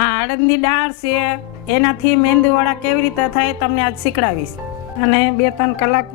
આ અડદની દાળ છે એનાથી મેંદુવડા કેવી રીતે થાય તમને આજ શીખડાવીશ. અને 2-3 કલાક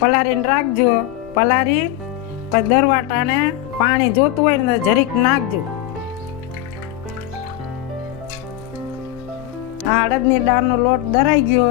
પલાળીને રાખજો. પલાળી પછી દરવાટાને પાણી જોતું હોય ને જરીક નાખજો. આ અડદની દાળનો લોટ દરાઈ ગયો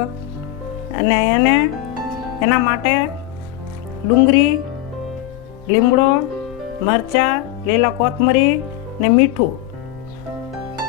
અને એના માટે ડુંગળી, લીમડો, મરચાં, લીલા કોથમરી ને મીઠું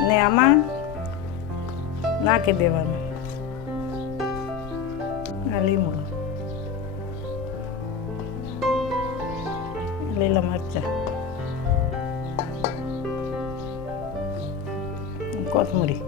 ને આમાં નાખી દેવાનું. આ લીમડો, લીલા મરચાં, કોથમરી,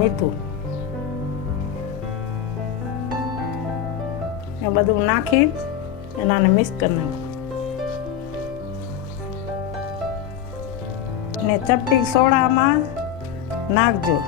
મીઠું એ બધું નાખી આને મિક્સ કરી નાખો. ને ચપટી સોડામાં નાખજો.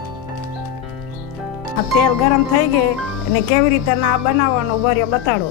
આ તેલ ગરમ થઈ ગઈ અને કેવી રીતે ના બનાવવાનું બર્યો બતાડો.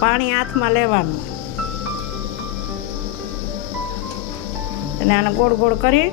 પાણી હાથમાં લેવાનું અને આને ગોળ ગોળ કરી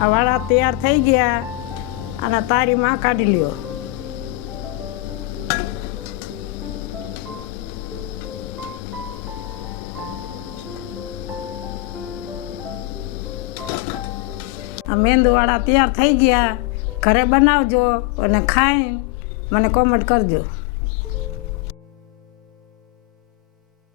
આ વાળા તૈયાર થઈ ગયા અને તારીમાં કાઢી લ્યો. આ મેંદુવાળા તૈયાર થઈ ગયા. ઘરે બનાવજો અને ખાઈને મને કોમેન્ટ કરજો.